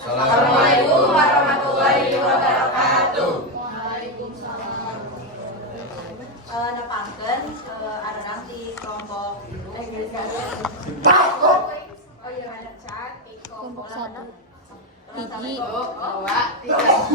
Assalamualaikum warahmatullahi wabarakatuh. Waalaikumsalam. Nepangkeun arenang di kelompok Oh iya ada chat di kelompok 1.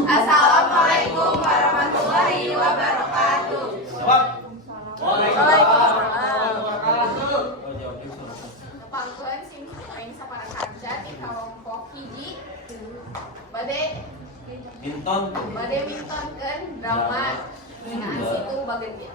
Assalamualaikum warahmatullahi wabarakatuh. Nepangkeun sim aing saparakanca di kelompok hiji. Bade mintonkeun drama ngan situ bageun dia.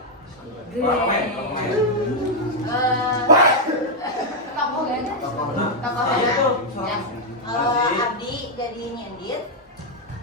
Tokoh ya? Ya. Abdi jadi nyendit.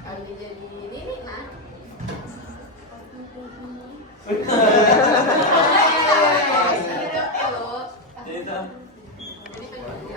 Abdi jadi diri nah.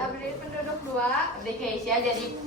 Abdi penduduk 2, Abdi Keisha jadi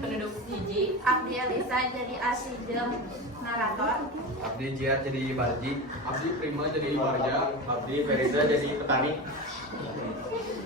penduduk hiji, Abdi Elisa jadi asijeng narator, Abdi Jiat jadi Barji, Abdi Prima jadi Warja, Abdi Feriza jadi petani.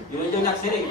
Wilujeng Naksiri.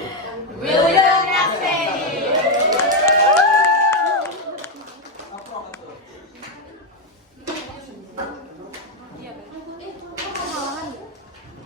Wilujeng Naksiri.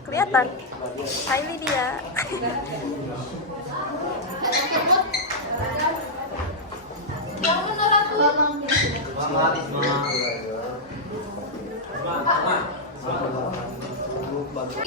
Kelihatan. Hai Lydia.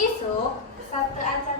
Isuk satu acan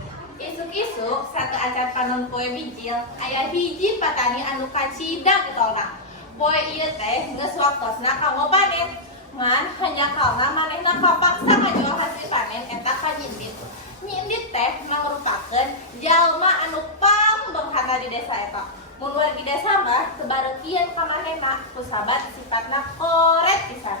Isuk-isuk satu acan panon poe bijil aya hiji patani anu kacidang ditolak. Poe ieu teh geus waktosna kanggo panen. Ngan hanya kalna manehna kapaksa ngajual hasil panen eta ka nyindit. Nyindit teh mangrupakeun jalma anu pambeunghatna di desa eta. Mun wargi desa mah kebarekian ka manehna kusabat sifatna koret pisan.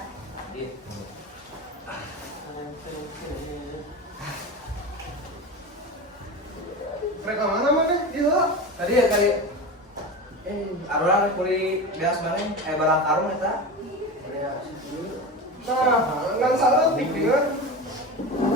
Mereka mana Iya. Tadi ya kali. Arurang kuli beas mana? Barang karung eta. Nah, ngan salah pikir.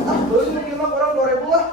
Terus mungkin mah orang 2000 lah.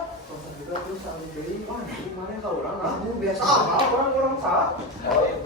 Kita terus saling beli. Wah, mana ka urang? Aku biasa. Orang salah. Oh, iya.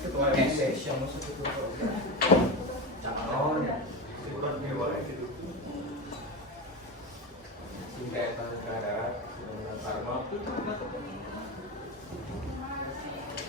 Ketua MSS yang masuk ketua. Calon. Ikut boleh itu. Singkat negara dengan karma.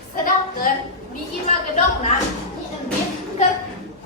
Sedangkan di imah gedongna nyendit ke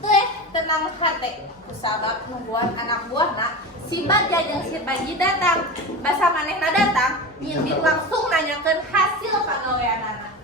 teh tenang hate kusabab nungguan anak buahna si Bagja jeung si Banji datang basa manehna datang nyendit langsung nanyakeun hasil pagaweanana.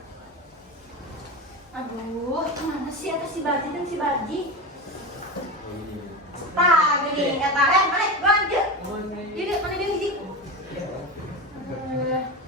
Aduh, mana sih eta si Bagja jeung si Banji? Tah, gini eta mana lanjut. Jadi mana dia hiji?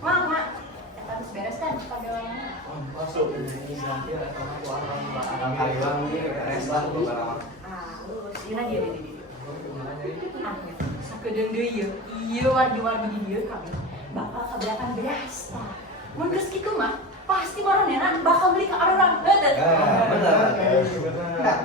Mak. Harus beres kan pagaweanana. Masuk ini nanti atau orang kalian ini reslan beberapa. Lurus dina dia. Sakedeung deui ieu wargi-wargi di dieu kami bakal kabelatan beas. Mun geus kitu mah pasti maranehna bakal beli ka arurang. Heuh. Benar.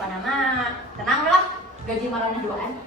Panama tenang lah, gaji maraneh duaan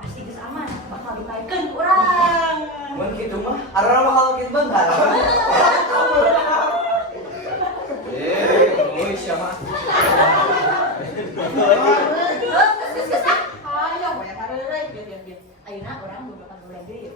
pasti geus aman, bakal dipaekeun ku urang. Mun kitu mah arurang bakal kitu bentar. Mulai siapa? Geus ah. Hayo banyak hareureuy biar. Ayeuna urang bodokan mulai deui.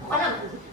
Pokona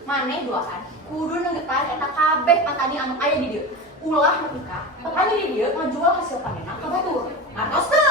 maneh duaan kudu nenggetan eta kabeh petani anu aya di dieu. Ulah nikah, petani di dieu ngajual hasil panenna ka batur. Artos teh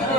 kitu.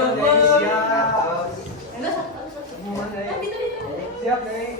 Siap nih.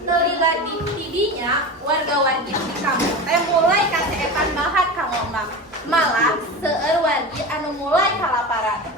Nalila di tidinya warga-wargi di kampung teh mulai kaceepan bahan kang ombak. Malah seueur wargi anu mulai kalaparan.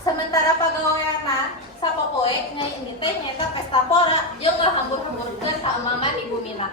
Sementara pagaweanna sapopoe nyai ini teh nyaeta pesta pora jeung ngahambur-hamburkeun saemaman di bumina.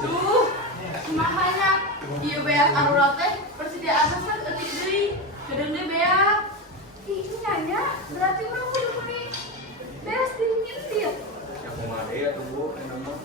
Duh, mahanya ieu beak arurang teh persediaan asan eutik deui. Gedeung deui beak. Ih, nyanya berarti mah kudu meuni beres di nyintir. Yang mau ngade ya tunggu, enak mah.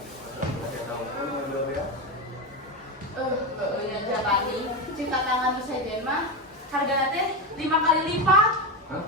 padangan nu sejen mah hargana teh 5 kali lipat. Hah?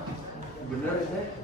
Bener teh.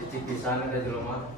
Cicik pisan ada jelema.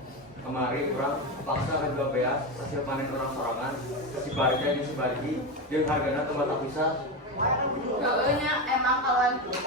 Kemari urang paksa ka dua beas hasil panen urang sorangan. Si Barja jeung si Barji jeung hargana teu batak bisa. Heueuh nya emang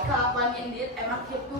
kelakuan indit emang kitu.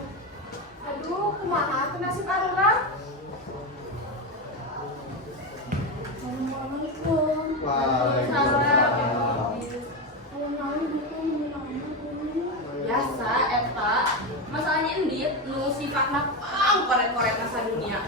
Aduh, kumaha teu nasib arurang? Biasa eta masalahnya indit nu sifatna pang korek-korek masa dunia.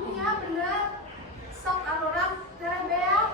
Iya bener, sok arurang tere beak.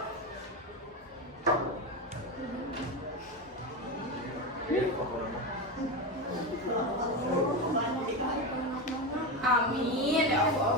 Amin ya Allah.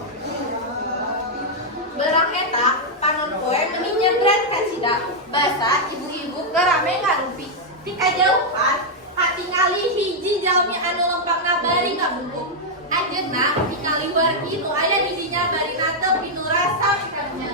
Berang eta panon poe meni nyebret ka cida. Basa ibu-ibu gerame ngarumpi. Ti kajauhan katingali hiji jalmi anu lempangna bari ngabungkuk. Anjeunna tingali wargi nu aya di dinya bari natep dinu rasa mikarnya.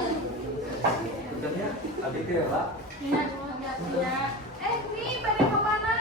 Benarnya abi teh Pak. Iya, hati-hatinya. Nih, pada kemana?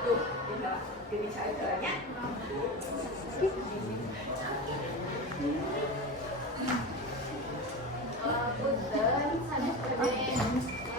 Duh, ini saya jalannya. Punten, sanes pergi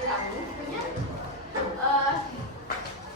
lalu punya.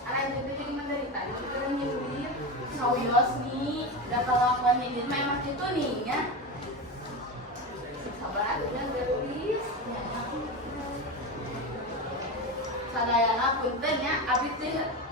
Anak itu jadi menderita, kita nyulit. Sawios nih, udah kelakuan ini memang itu nih ya. Sabar, udah gelis. Sadayana punten ya, abis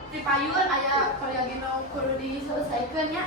ti payun aya koreagino kudu diselesaikan ya.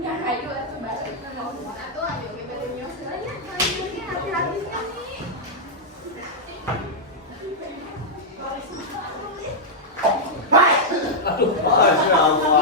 Ya ayo atuh balik atuh ayo kita nyos ya. Ayo hati-hati nih.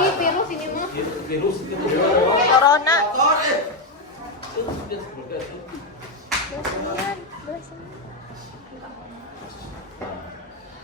Ih, virus ini mah. Corona.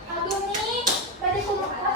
Aduh nih, tadi kumaha?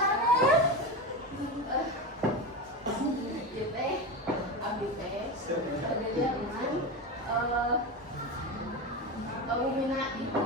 Mina itu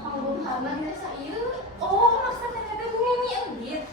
kamu hamil desa ieu. Oh, maksudnya teh bunyi enggit.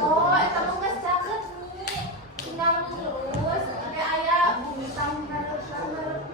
Oh, eta mah geus caket nih. Tinggal lurus, teh aya bumi panghareup-hareup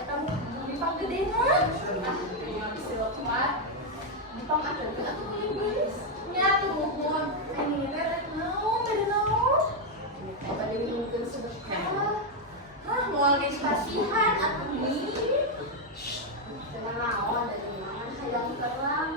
eta mah bumi panggedena. Silokmat. Dipang adeun atuh geus. Nya tuh mohon. Ini teh naon bade naon? Bade nyukeun sedekah. Hah, moal geus kasihan atuh nih. Dengan naon dari mana hayang terang.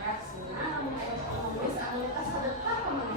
Reaksina mun aya pengemis anu tas sedekah ka mana?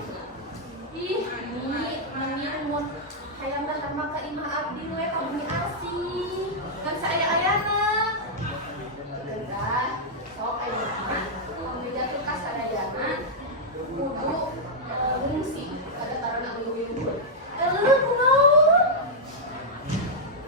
Ih, mami mun hayang datang mah ka imah abdi we ka bumi asih. Kan saaya-ayana. Bentar, sok ayeuna mun jatuh ka sadayana kudu ngungsi kada tarana ngeuweun. Eleuh kunaon?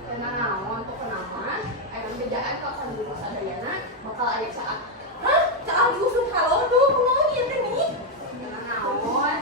Dengan naon tuh kenapa? Aya bedaan kok kan dulu sadayana bakal aya saat. Hah? Cak usum halodo kunaon ieu teh nih? Dengan naon?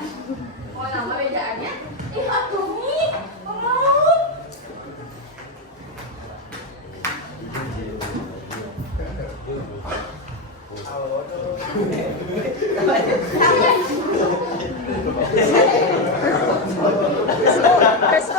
Oh, nama bedaannya? Ih, atuh nih. Kunaon?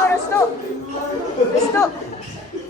Restu.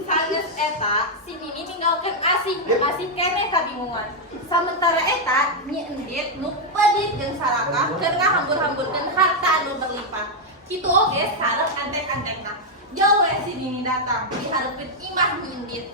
Sanes eta si Nini ninggalkeun asih keneh kabingungan. Samentara eta nyi endit nu pedit jeung sarakah keur ngahambur-hamburkeun harta anu berlimpah. Kitu oge sareng antek-antekna. Jauh we si Nini datang dihareupeun imah nyi endit.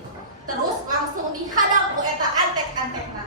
Terus langsung dihadang ku eta antek-antekna.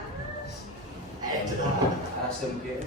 Asem ge.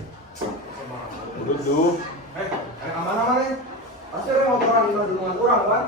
Duduk. Kemana mana? Pasti orang motoran di dengan orang kan?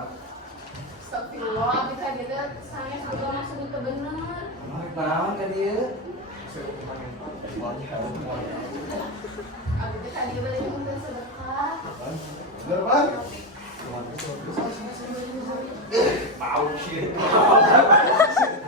Astagfirullah, abis tadi teh saya sudah masuk itu bener. Panawan kan dia? Abis teh tadi beli untuk sedekah. Berapa? Tahu sih.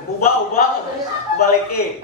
Ubah balik ke.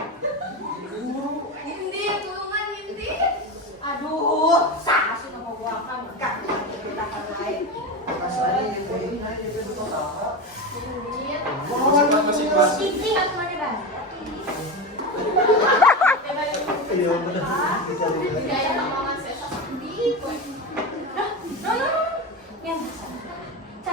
Indi, tulungan Indi. Aduh, sah sih mau buangkan enggak kita lain. Masalahnya yang ini betul salah.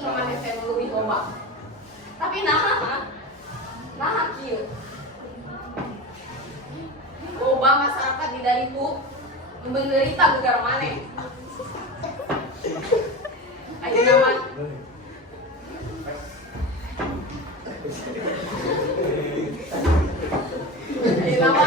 kemana saya melalui loba. Tapi nah kieu. Loba masyarakat di dari itu menderita gegara maneh. Ayo nama. Ayo nama.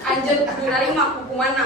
Anjeun kudu narima hukumanna.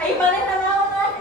Ayo balik naon.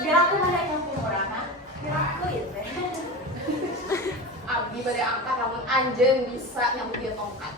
Biar aku mana yang orang ha? Biar aku ya teh. Abdi bade angkat lamun anjeun bisa nyambut dia tongkat.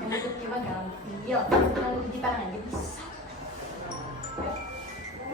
Yang gimana dalam video, kalau di tangan dia bisa.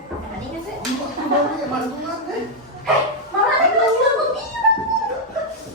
Tadi kan sih. Malah ada kelas ilmu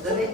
Jadi,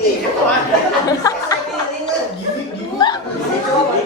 iya kan? Saya piring lah, gini. Saya coba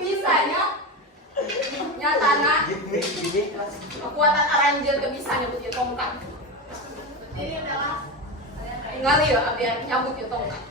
Bisanya nyatana kekuatan aranjer gak bisa nyambut dia tongkat. Ini adalah tinggal ya abdi nyambut dia tongkat.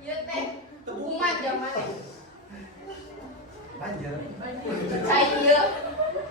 Iya teh, hubungan zaman cai ieu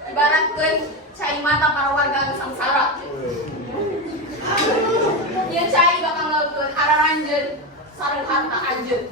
ibaratkeun cai mata para warga anu samsara. Ieu cai bakal ngelakukeun araranjeun sareng harta anjeun.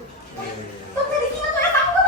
Tapi di kieu tuh eta aku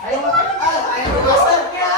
ayo masak ya.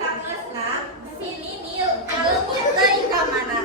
Sageusna sini nil aleungit teuing ka mana.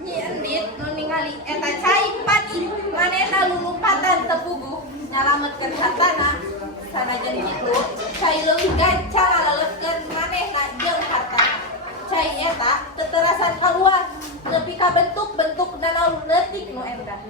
Nyi Endit nu ningali eta cai pati manehna lulumpatan teu puguh nyalametkeun hartana. Sanajan kitu cai leuwih ganca ngaleleskeun manehna jeung hartana. Cai eta teu terasan kaluar nepi ka bentuk-bentuk danau leutik nu endah.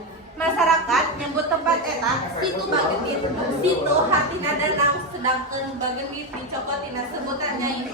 Masyarakat nyebut tempat eta situ Bagendit, situ hartina danau, sedangkeun Bagendit dicokotina sebutan Nyai